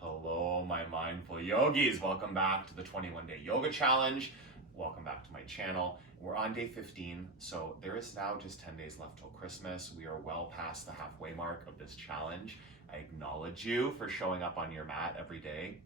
Hello, my mindful yogis. Welcome back to the 21-day yoga challenge. Welcome back to my channel. We're on day 15, so there is now just 10 days left till Christmas. We are well past the halfway mark of this challenge. I acknowledge you for showing up on your mat every day,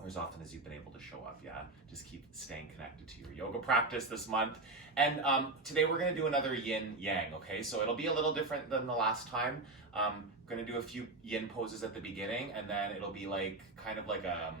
or as often as you've been able to show up, yeah? Just keep staying connected to your yoga practice this month. And today we're gonna do another yin yang, okay? So it'll be a little different than the last time. Gonna do a few yin poses at the beginning, and then it'll be like, kind of like a,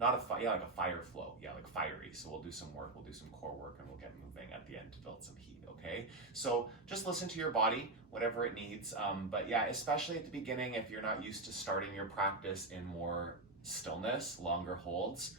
like a fire flow, yeah, like fiery. So we'll do some work, we'll do some core work, and we'll get moving at the end to build some heat, okay? So just listen to your body, whatever it needs. But yeah, especially at the beginning, if you're not used to starting your practice in more stillness, longer holds,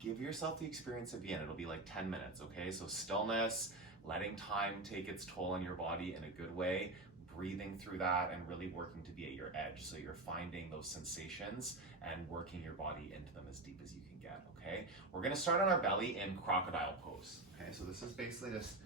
give yourself the experience of yin. It'll be like 10 minutes, okay? So stillness, letting time take its toll on your body in a good way, breathing through that and really working to be at your edge. So you're finding those sensations and working your body into them as deep as you can get, okay? We're gonna start on our belly in crocodile pose, okay? So this is basically just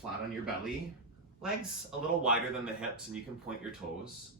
flat on your belly, legs a little wider than the hips, and you can point your toes.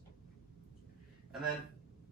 And then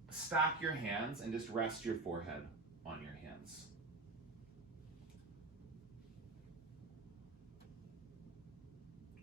stack your hands and just rest your forehead on your hands.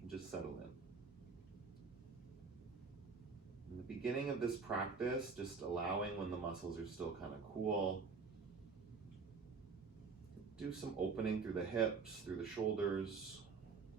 And just settle in. In the beginning of this practice, just allowing when the muscles are still kind of cool. Do some opening through the hips, through the shoulders,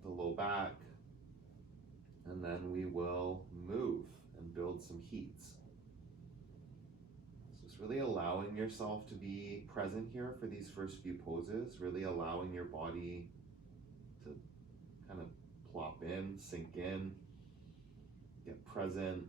the low back, and then we will move and build some heat. Really allowing yourself to be present here for these first few poses, really allowing your body to kind of plop in, sink in, get present.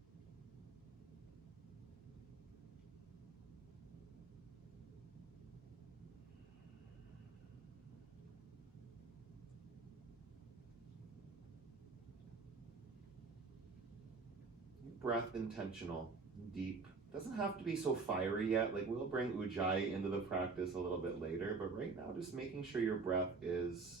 Breath intentional, deep. Doesn't have to be so fiery yet. Like, we'll bring Ujjayi into the practice a little bit later, but right now just making sure your breath is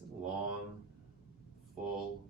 nice and long, full,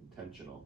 intentional.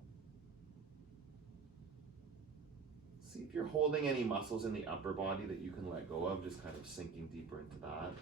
See if you're holding any muscles in the upper body that you can let go of, just kind of sinking deeper into that.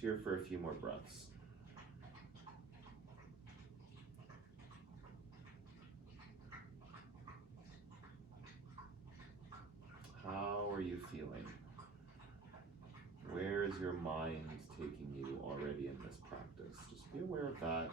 Here for a few more breaths. How are you feeling? Where is your mind taking you already in this practice? Just be aware of that.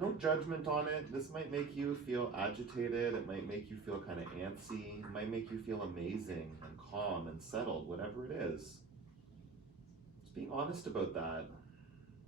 No judgment on it. This might make you feel agitated. It might make you feel kind of antsy. It might make you feel amazing and calm and settled, whatever it is. Being honest about that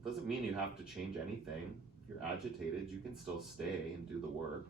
doesn't mean you have to change anything. If you're agitated, you can still stay and do the work.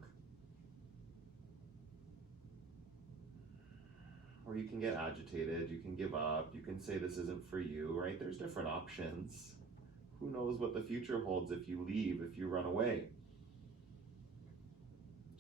Or you can get agitated, you can give up, you can say this isn't for you, right? There's different options. Who knows what the future holds if you leave, if you run away?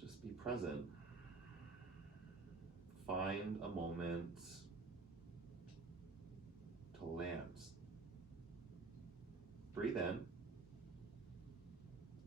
Just be present. Find a moment to land. Breathe in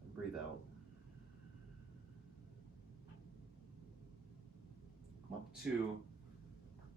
and breathe out. Come up to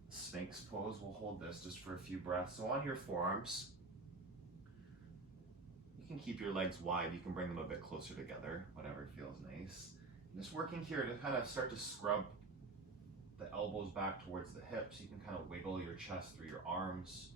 Sphinx pose. We'll hold this just for a few breaths. So on your forearms, you can keep your legs wide. You can bring them a bit closer together, whatever feels nice. And just working here to kind of start to scrub the elbows back towards the hips. You can kind of wiggle your chest through your arms.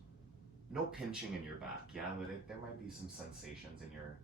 No pinching in your back, yeah, but there might be some sensations in your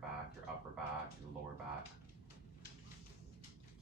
back, your upper back, your lower back.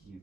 Keep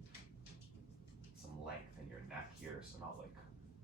some length in your neck here, so not like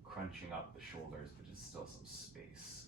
crunching up the shoulders, but just still some space.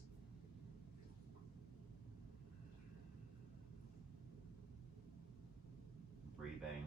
Breathing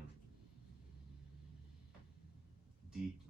deeply.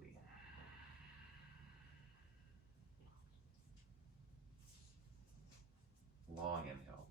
Long inhale.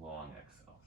Long exhale.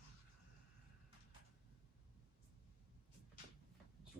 Just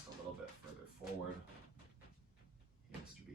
desk a little bit further forward. Hey, Mr. B.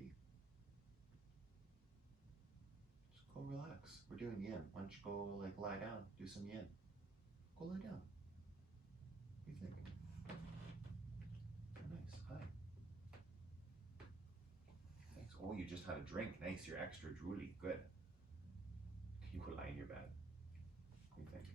Just go relax. We're doing yin. Why don't you go like lie down, do some yin. Go lie down. What do you think? Oh, nice. Hi. Thanks. Oh, you just had a drink. Nice. You're extra drooly. Good. Can you go lie in your bed? What do you think?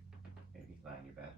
Maybe lie in your bed.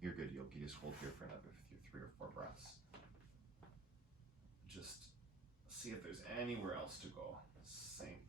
You're good, Yogi. Just hold here for another 3 or 4 breaths. Just see if there's anywhere else to go. Sink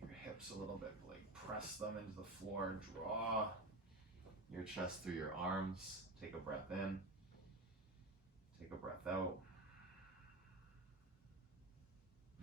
your hips a little bit, like press them into the floor. Draw your chest through your arms. Take a breath in. Take a breath out.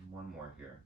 And one more here.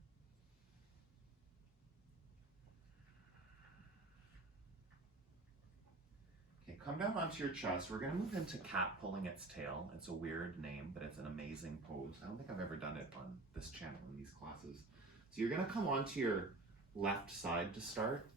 Come down onto your chest. We're going to move into cat pulling its tail. It's a weird name, but it's an amazing pose. I don't think I've ever done it on this channel in these classes. So you're going to come onto your left side to start,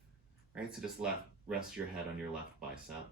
right? So just rest your head on your left bicep.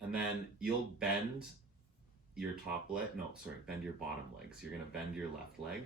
And then you'll bend your bend your bottom leg. So you're going to bend your left leg.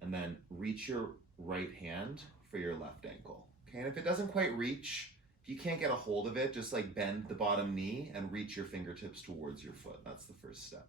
And then reach your right hand for your left ankle. Okay, and if it doesn't quite reach, if you can't get a hold of it, just like bend the bottom knee and reach your fingertips towards your foot. That's the first step.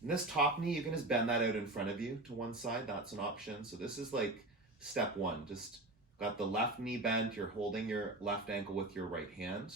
And this top knee, you can just bend that out in front of you to one side. That's an option. So this is like step one. Just got the left knee bent. You're holding your left ankle with your right hand.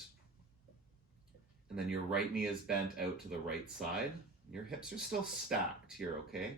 And then your right knee is bent out to the right side. Your hips are still stacked here, okay?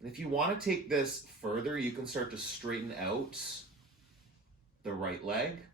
And if you want to take this further, you can start to straighten out the right leg,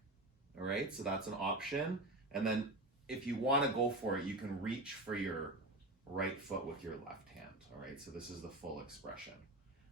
all right? So that's an option. And then if you want to go for it, you can reach for your right foot with your left hand, all right? So this is the full expression.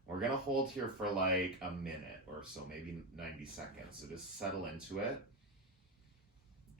We're gonna hold here for like a minute or so, maybe 90 seconds. So just settle into it.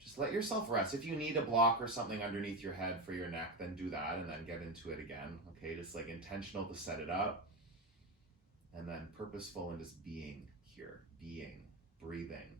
Just let yourself rest. If you need a block or something underneath your head for your neck, then do that and then get into it again, okay? Just like intentional to set it up. And then purposeful and just being here, breathing,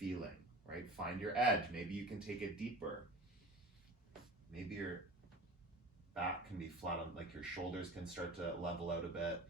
feeling, right? Find your edge. Maybe you can take it deeper. Maybe your back can be flat on, like your shoulders can start to level out a bit.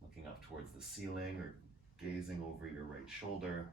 Looking up towards the ceiling or gazing over your right shoulder.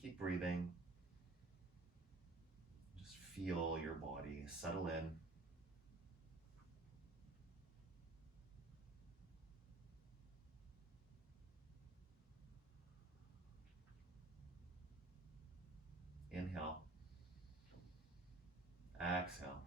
Keep breathing. Just feel your body settle in. Inhale. Exhale.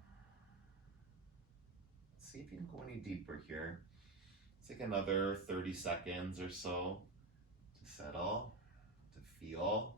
See if you can go any deeper here. Take another 30 seconds or so to settle, to feel.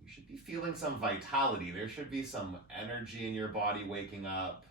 You should be feeling some vitality. There should be some energy in your body waking up.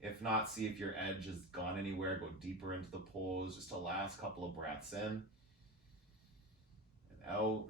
If not, see if your edge has gone anywhere. Go deeper into the pose. Just a last couple of breaths in and out.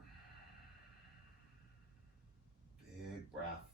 Big breath.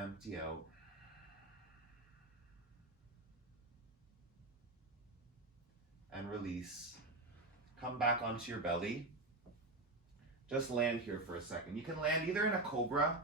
Empty out. And release. Come back onto your belly. Just land here for a second. You can land either in a cobra,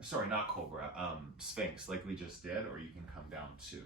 sorry, not cobra, sphinx like we just did, or you can come down to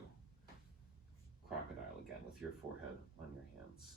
crocodile again with your forehead on your hands.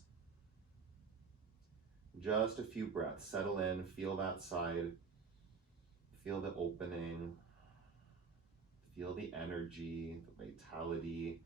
Just a few breaths. Settle in, feel that side, feel the opening, feel the energy, the vitality.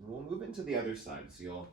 And we'll move into the other side. So you'll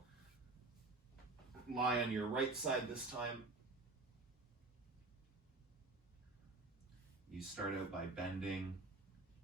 lie on your right side this time. You start out by bending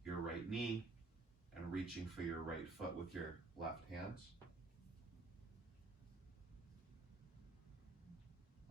your right knee and reaching for your right foot with your left hand.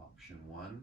Option one.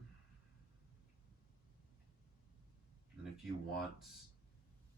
And if you want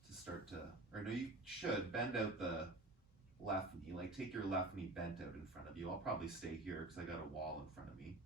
to start to, or no, you should bend out the left knee, like take your left knee bent out in front of you. I'll probably stay here because I got a wall in front of me.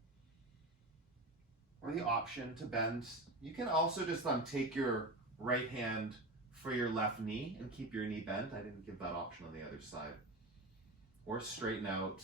Or the option to bend, you can also just take your right hand for your left knee and keep your knee bent. I didn't give that option on the other side. Or straighten out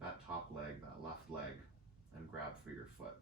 that top leg, that left leg, and grab for your foot.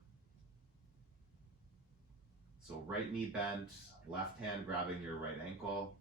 So right knee bent, left hand grabbing your right ankle,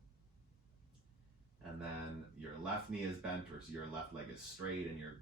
and then your left knee is bent, or your left leg is straight, and you're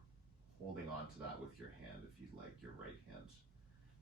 holding on to that with your hand if you'd like, your right hand.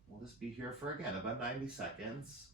We'll just be here for, again, about 90 seconds.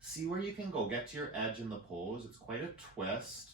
See where you can go. Get to your edge in the pose. It's quite a twist,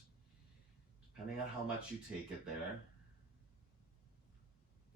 depending on how much you take it there.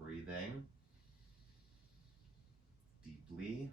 Breathing deeply.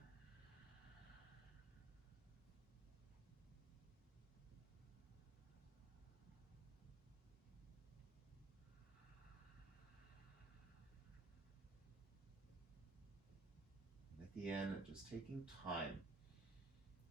At the end, just taking time,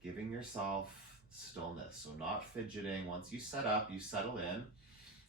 giving yourself stillness. So not fidgeting. Once you set up, you settle in.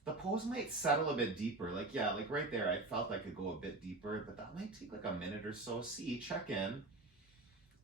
The pose might settle a bit deeper. Like, yeah, like right there, I felt I could go a bit deeper, but that might take like a minute or so. See, check in.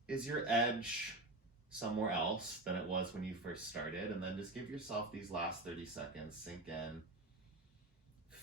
Is your edge somewhere else than it was when you first started? And then just give yourself these last 30 seconds, sink in,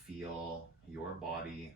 feel your body.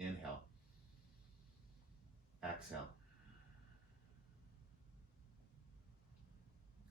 Inhale. Exhale.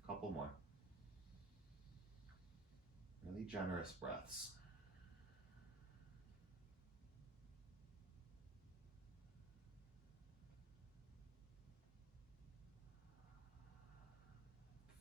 Couple more. Really generous breaths.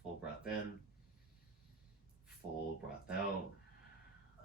Full breath in, full breath out,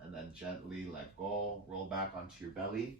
and then gently let go, roll back onto your belly.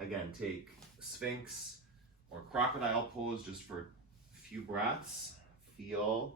Again, take Sphinx or Crocodile pose just for a few breaths. Feel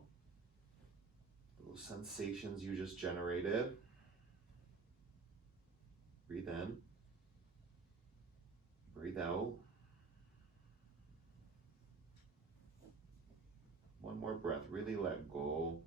those sensations you just generated. Breathe in, breathe out. One more breath, really let go.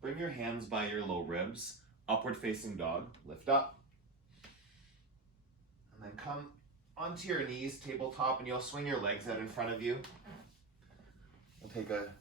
Bring your hands by your low ribs, upward facing dog, lift up. And then come onto your knees, tabletop, and you'll swing your legs out in front of you. We'll take a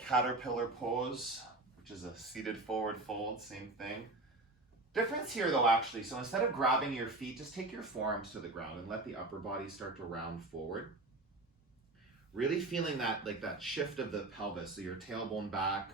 caterpillar pose, which is a seated forward fold, same thing. Difference here though, actually, so instead of grabbing your feet, just take your forearms to the ground and let the upper body start to round forward. Really feeling that, like that shift of the pelvis, so your tailbone back,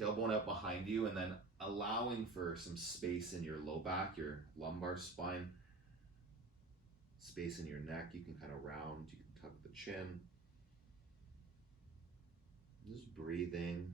tailbone out behind you, and then allowing for some space in your low back, your lumbar spine, space in your neck. You can kind of round, you can tuck the chin. Just breathing.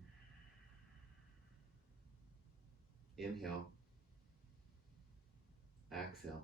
Inhale. Exhale.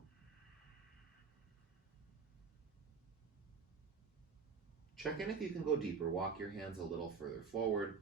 Check in if you can go deeper. Walk your hands a little further forward.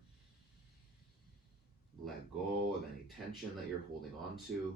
Let go of any tension that you're holding on to.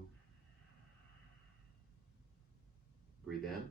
Breathe in.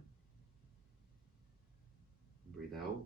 Breathe out.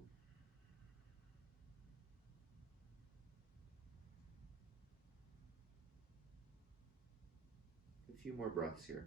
A few more breaths here.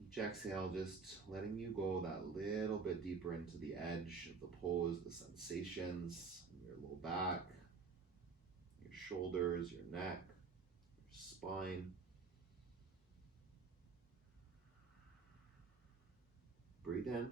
Each exhale, just letting you go that little bit deeper into the edge of the pose, the sensations in your low back, your shoulders, your neck, your spine. Breathe in.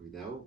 Breathe out.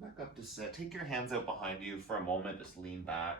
Back up to sit. Take your hands out behind you for a moment. Just lean back.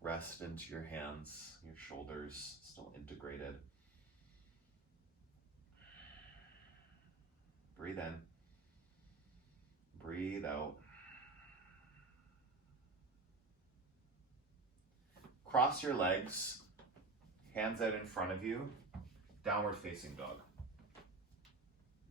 Rest into your hands. Your shoulders still integrated. Breathe in. Breathe out. Cross your legs. Hands out in front of you. Downward facing dog.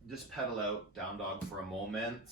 Just pedal out. Down dog for a moment.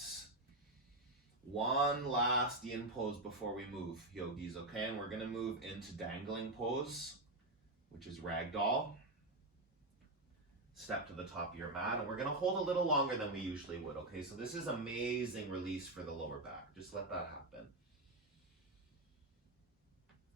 One last yin pose before we move, yogis, okay? And we're gonna move into dangling pose, which is ragdoll. Step to the top of your mat, and we're going to hold a little longer than we usually would, okay? So this is amazing release for the lower back. Just let that happen.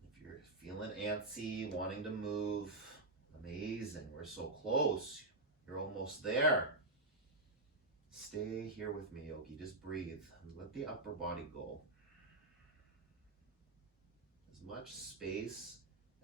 If you're feeling antsy, wanting to move, amazing. We're so close. You're almost there. Stay here with me, Yogi. Just breathe and let the upper body go. As much space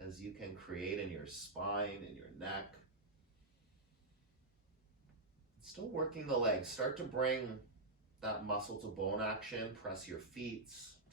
as you can create in your spine and your neck. Still working the legs. Start to bring that muscle to bone action. Press your feet.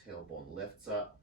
Tailbone lifts up.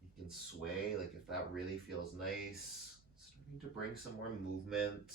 You can sway, like if that really feels nice. Starting to bring some more movement.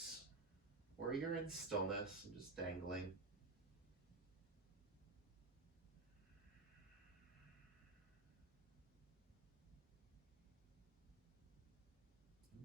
Or you're in stillness and just dangling.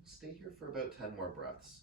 Stay here for about 10 more breaths.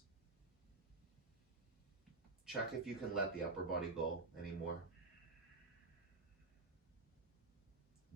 Check if you can let the upper body go anymore.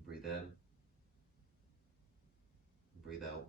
Breathe in. Breathe out.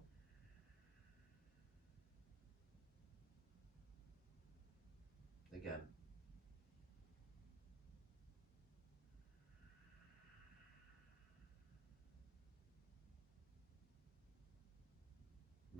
Again.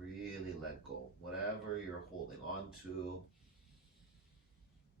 Really let go. Whatever you're holding on to,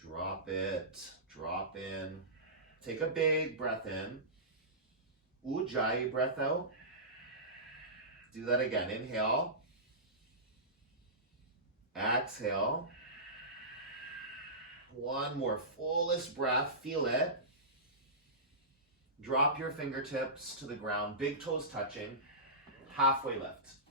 drop it, drop in. Take a big breath in. Ujjayi breath out. Do that again. Inhale. Exhale. One more fullest breath. Feel it. Drop your fingertips to the ground. Big toes touching. Halfway lift.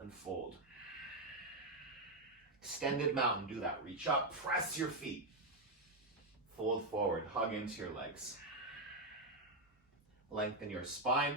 And fold. Extended mountain, do that. Reach up, press your feet. Fold forward, hug into your legs. Lengthen your spine.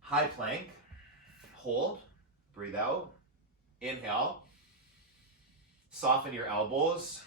High plank. Hold, breathe out. Inhale. Soften your elbows.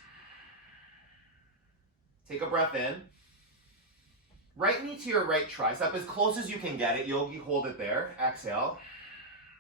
Take a breath in. Right knee to your right tricep, as close as you can get it. Yogi, hold it there. Exhale.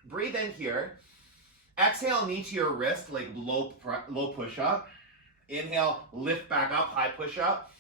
Breathe in here. Exhale, knee to your wrist, like low push-up. Inhale, lift back up, high push-up.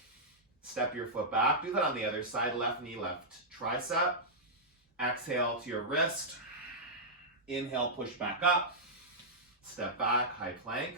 Step your foot back. Do that on the other side. Left knee, left tricep. Exhale to your wrist. Inhale, push back up. Step back, high plank.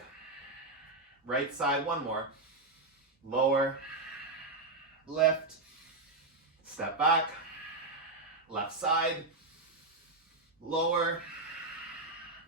Right side, one more. Lower, lift, step back. Left side. Lower,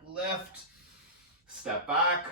lift, step back,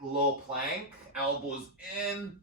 low plank, elbows in,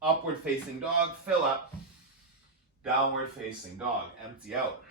upward facing dog, fill up, downward facing dog, empty out,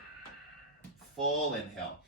full inhale,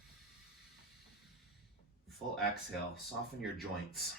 full exhale, soften your joints.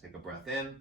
Take a breath in,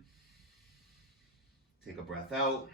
take a breath out,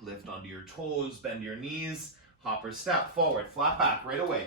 lift onto your toes, bend your knees. Hopper step, forward, flat back, right away.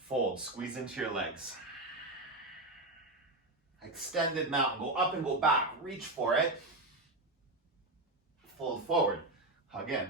Fold, squeeze into your legs. Extended mountain, go up and go back, reach for it. Fold forward, hug in.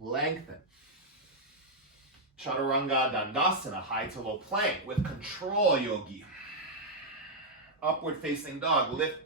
Lengthen. Chaturanga Dandasana, high to low plank with control, Yogi. Upward facing dog, lift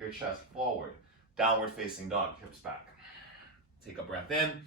your chest forward. Downward facing dog, hips back. Take a breath in.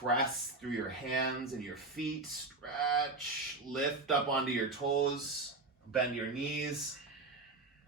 Press through your hands and your feet, stretch, lift up onto your toes, bend your knees,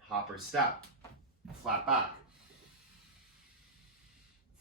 hopper step, flat back,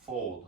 fold,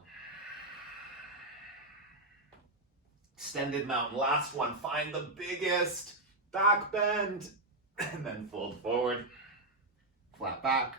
extended mountain, last one, find the biggest, back bend, and then fold forward, flat back.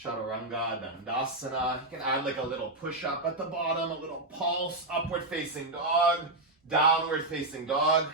Chaturanga Dandasana. You can add like a little push-up at the bottom, a little pulse, upward facing dog, downward facing dog,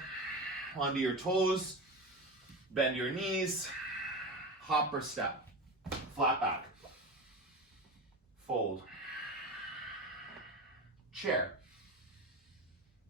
onto your toes, bend your knees, hopper step, flat back, fold, chair,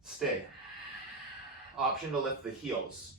stay. Option to lift the heels.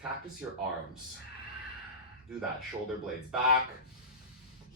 Cactus your arms. Do that, shoulder blades back,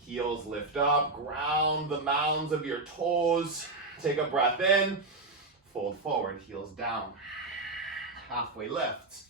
Heels lift up, ground the mounds of your toes. Take a breath in, fold forward, heels down. Halfway lift.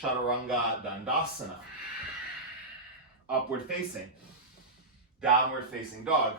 Chaturanga Dandasana. Upward facing. Downward facing dog.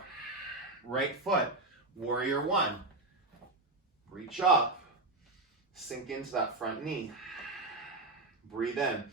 Right foot, warrior one. Reach up. Sink into that front knee. Breathe in.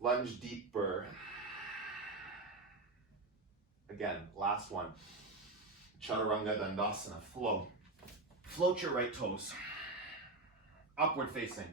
Lunge deeper. Again, last one. Chaturanga Dandasana. Flow. Float your right toes. Upward facing.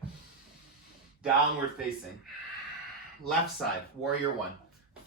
Downward facing. Left side, warrior one.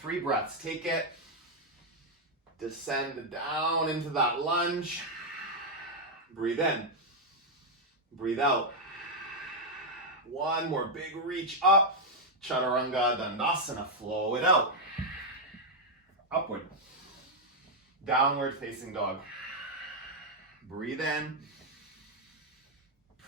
3 breaths. Take it. Descend down into that lunge. Breathe in. Breathe out. One more big reach up. Chaturanga Dandasana. Flow it out. Upward. Downward facing dog. Breathe in.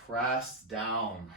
Press down.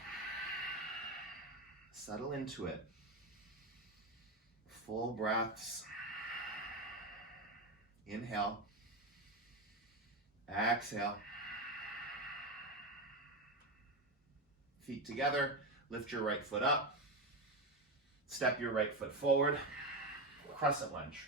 Settle into it. Full breaths. Inhale. Exhale. Feet together. Lift your right foot up. Step your right foot forward. Crescent lunge.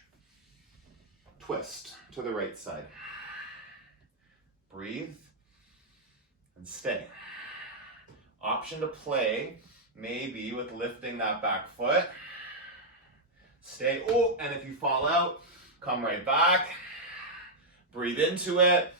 Twist to the right side. Breathe and stay. Option to play maybe with lifting that back foot. Stay. Oh, and if you fall out, come right back. Breathe into it.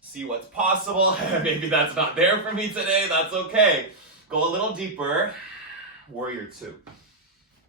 See what's possible. Maybe that's not there for me today. That's okay. Go a little deeper. Warrior two.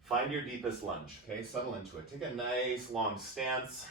Find your deepest lunge. Okay, settle into it. Take a nice long stance.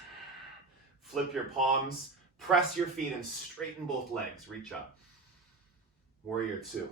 Flip your palms. Press your feet and straighten both legs. Reach up. Warrior two.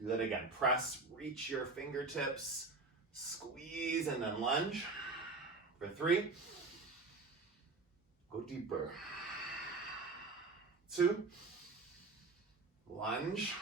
Do that again. Press, reach your fingertips. Squeeze and then lunge. For 3. Go deeper. 2. Lunge.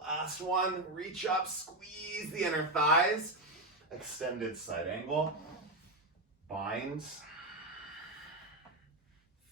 Last one. Reach up, squeeze the inner thighs. Extended side angle. Bind.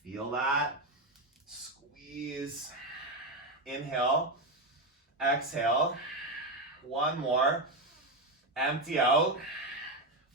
Feel that. Squeeze. Inhale. Exhale. One more. Empty out.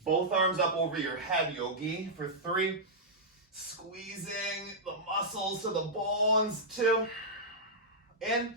Both arms up over your head, yogi. For 3. Squeezing the muscles to the bones. 2. In.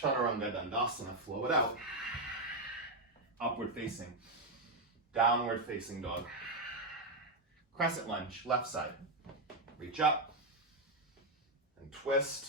Chaturanga Dandasana. Flow it out. Upward facing. Downward facing dog. Crescent lunge. Left side. Reach up. And twist.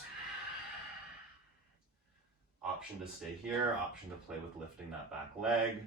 Option to stay here. Option to play with lifting that back leg.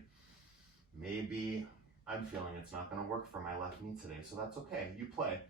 Maybe I'm feeling it's not going to work for my left knee today, so that's okay. You play.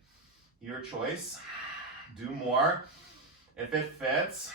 Your choice. Do more. If it fits,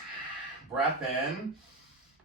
breath in,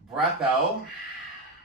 breath out.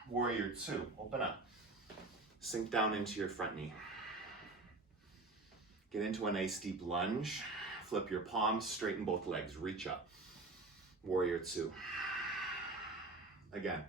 Warrior two. Open up. Sink down into your front knee. Get into a nice deep lunge. Flip your palms, straighten both legs. Reach up. Warrior two. Again.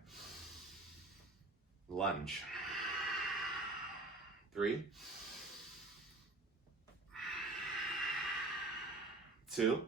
Lunge. 3. 2.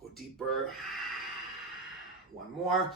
Go deeper. One more.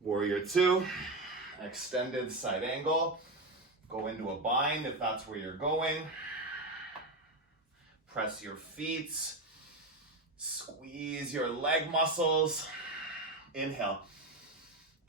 Warrior two. Extended side angle. Go into a bind if that's where you're going. Press your feet. Squeeze your leg muscles. Inhale.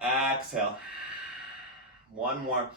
Exhale. One more.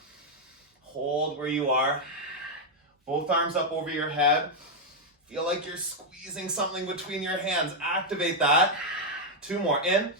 Hold where you are. Both arms up over your head. Feel like you're squeezing something between your hands. Activate that. 2 more. In.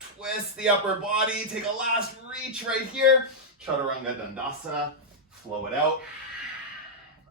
Twist the upper body. Take a last reach right here. Chaturanga Dandasana. Flow it out.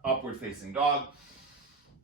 Upward facing dog.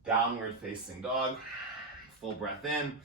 Downward facing dog. Full breath in.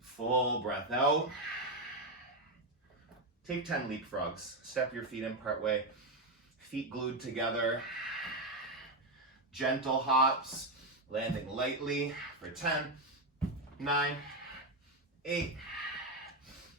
Full breath out. Take 10 leapfrogs. Step your feet in part way. Feet glued together. Gentle hops. Landing lightly for 10, 9, 8,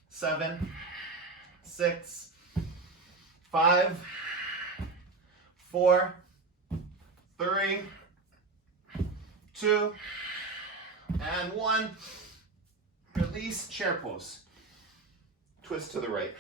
7, 6, 5, 4, 3, 2, and 1. Release, chair pose. Twist to the right.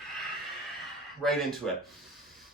Right into it.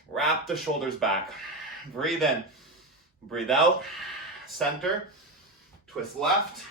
Wrap the shoulders back. Breathe in. Breathe out. Center. Twist left.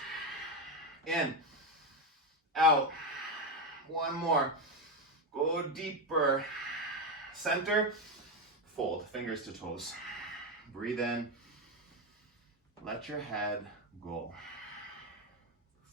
In. Out. One more. Go deeper. Center. Fold. Fingers to toes. Breathe in. Let your head go.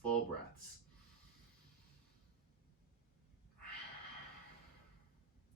Full breaths.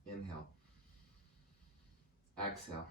Inhale. Exhale.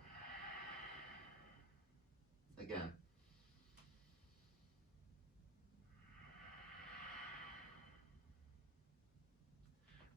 Again.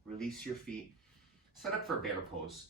Release your feet. Set up for bear pose.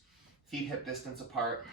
Feet hip distance apart.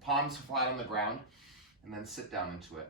Palms flat on the ground. And then sit down into it.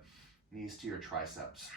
Knees to your triceps.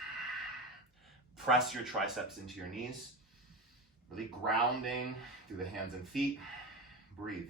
Press your triceps into your knees. Really grounding through the hands and feet. Breathe.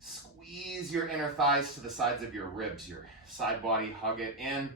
Squeeze your inner thighs to the sides of your ribs, your side body, hug it in.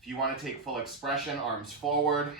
If you want to take full expression, arms forward.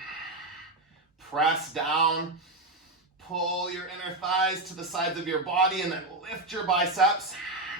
Press down. Pull your inner thighs to the sides of your body and then lift your biceps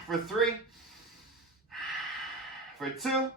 for 3, for 2.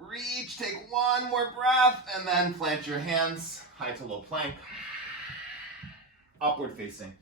Reach, take one more breath, and then plant your hands, high to low plank. Upward facing.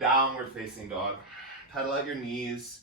Downward facing dog. Pedal at your knees.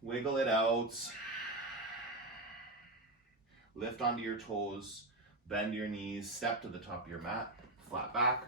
Wiggle it out. Lift onto your toes. Bend your knees. Step to the top of your mat. Flat back.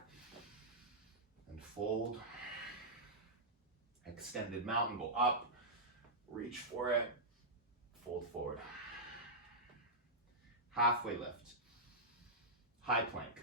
And fold. Extended mountain. Go up. Reach for it. Fold forward. Halfway lift. High plank.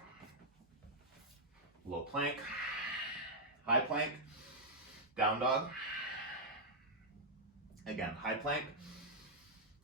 Low plank. High plank, down dog. Again, high plank,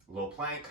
low plank,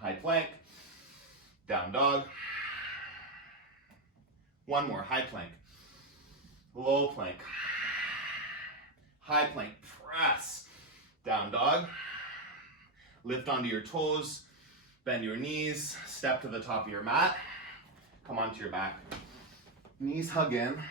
high plank, down dog. One more, high plank, low plank, high plank, press, down dog. Lift onto your toes, bend your knees, step to the top of your mat, come onto your back. Knees hug in.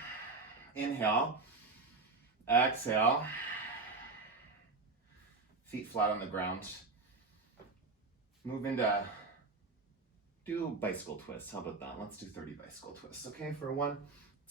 Inhale, exhale, feet flat on the ground. Move into, do bicycle twists. How about that? Let's do 30 bicycle twists, okay? For 1,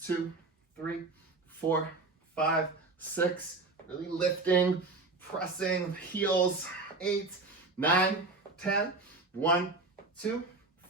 2, 3, 4, 5, 6. Really lifting, pressing, heels. 8, 9, 10. 1, 2,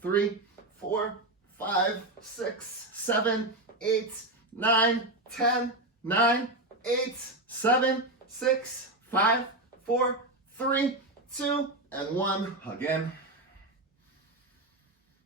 3, 4, 5, 6, 7, 8, 9, 10, 9, 8, 7, 6, 5, 4, 3, 2, and 1. Hug in.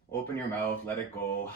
Open your mouth, let it go.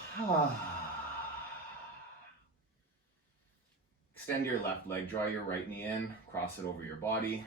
Extend your left leg, draw your right knee in, cross it over your body.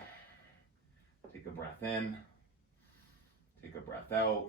Take a breath in. Take a breath out.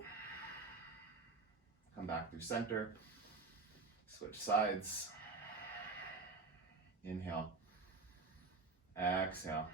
Come back through center. Switch sides. Inhale. Exhale.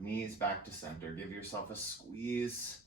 Knees back to center. Give yourself a squeeze.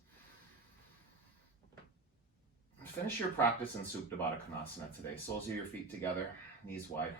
Finish your practice in Supta Baddha Konasana today. Soles of your feet together, knees wide.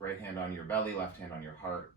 Right hand on your belly, left hand on your heart.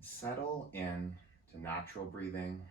Settle in to natural breathing.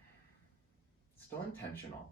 Still intentional.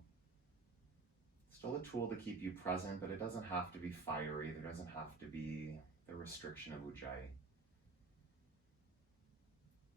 Still a tool to keep you present, but it doesn't have to be fiery. There doesn't have to be the restriction of Ujjayi.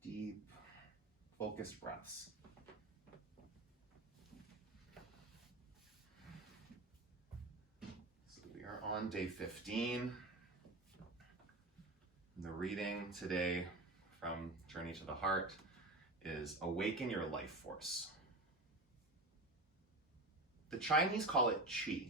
Deep, focused breaths. So we are on day 15. And the reading today from Journey to the Heart is Awaken Your Life Force. The Chinese call it Qi,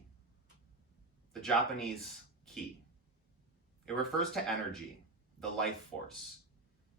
the Japanese Ki. It refers to energy, the life force,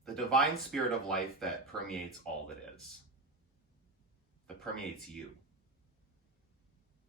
the divine spirit of life that permeates all that is, that permeates you.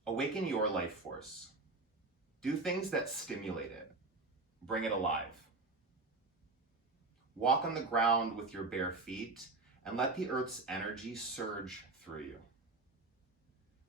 Awaken your life force. Do things that stimulate it. Bring it alive. Walk on the ground with your bare feet and let the earth's energy surge through you.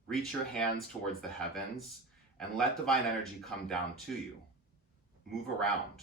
Reach your hands towards the heavens and let divine energy come down to you. Move around.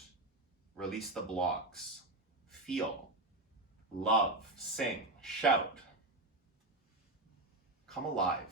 Release the blocks. Feel. Love. Sing. Shout. Come alive.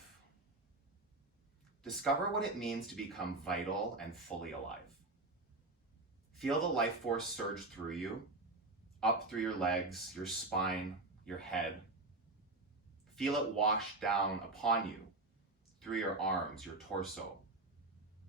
Discover what it means to become vital and fully alive. Feel the life force surge through you, up through your legs, your spine, your head. Feel it wash down upon you, through your arms, your torso,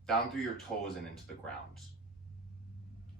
down through your toes and into the ground,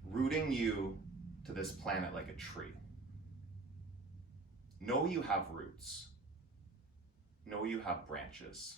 rooting you to this planet like a tree. Know you have roots. Know you have branches.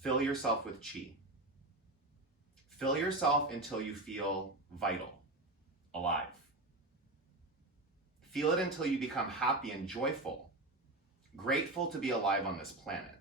Fill yourself with chi. Fill yourself until you feel vital, alive. Feel it until you become happy and joyful, grateful to be alive on this planet.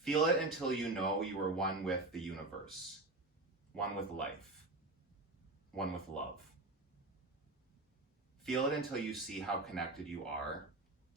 Feel it until you know you are one with the universe, one with life, one with love. Feel it until you see how connected you are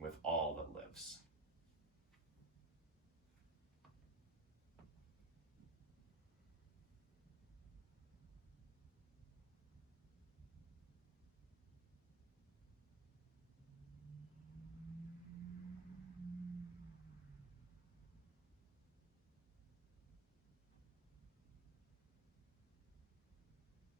with all that lives.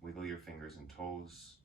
Wiggle your fingers and toes.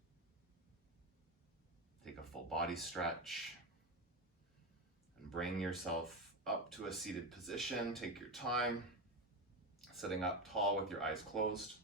Take a full body stretch. And bring yourself up to a seated position. Take your time. Sitting up tall with your eyes closed.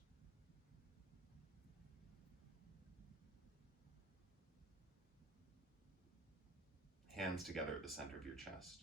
Hands together at the center of your chest.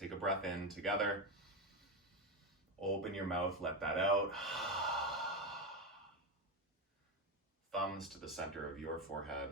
Take a breath in together. Open your mouth, let that out. Thumbs to the center of your forehead.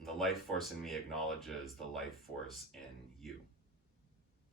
And the life force in me acknowledges the life force in you.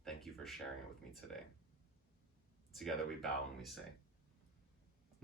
Thank you for sharing it with me today. Together we bow and we say,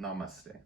Namaste.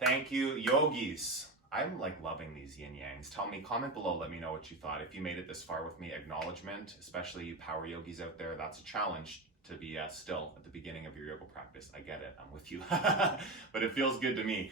Thank you, yogis. I'm like loving these yin yangs. Tell me, comment below, let me know what you thought. If you made it this far with me, acknowledgement, especially you power yogis out there, that's a challenge to be still at the beginning of your yoga practice. I get it, I'm with you, but it feels good to me.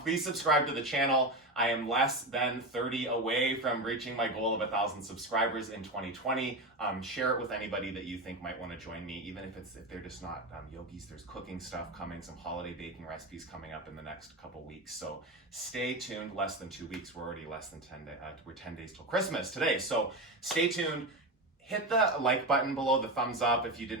Please subscribe to the channel. I am less than 30 away from reaching my goal of 1,000 subscribers in 2020. Share it with anybody that you think might want to join me, even if they're just not yogis. There's cooking stuff coming, some holiday baking recipes coming up in the next couple weeks. So stay tuned. Less than 2 weeks. We're already less than 10 days. We're 10 days till Christmas today. So stay tuned. Hit the like button below, the thumbs up if you did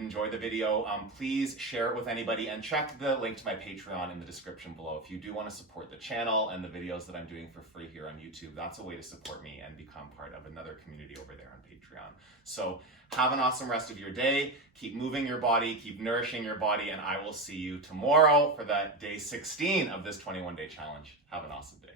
enjoy the video. Please share it with anybody and check the link to my Patreon in the description below. If you do want to support the channel and the videos that I'm doing for free here on YouTube, that's a way to support me and become part of another community over there on Patreon. So have an awesome rest of your day. Keep moving your body, keep nourishing your body, and I will see you tomorrow for that day 16 of this 21-day challenge. Have an awesome day.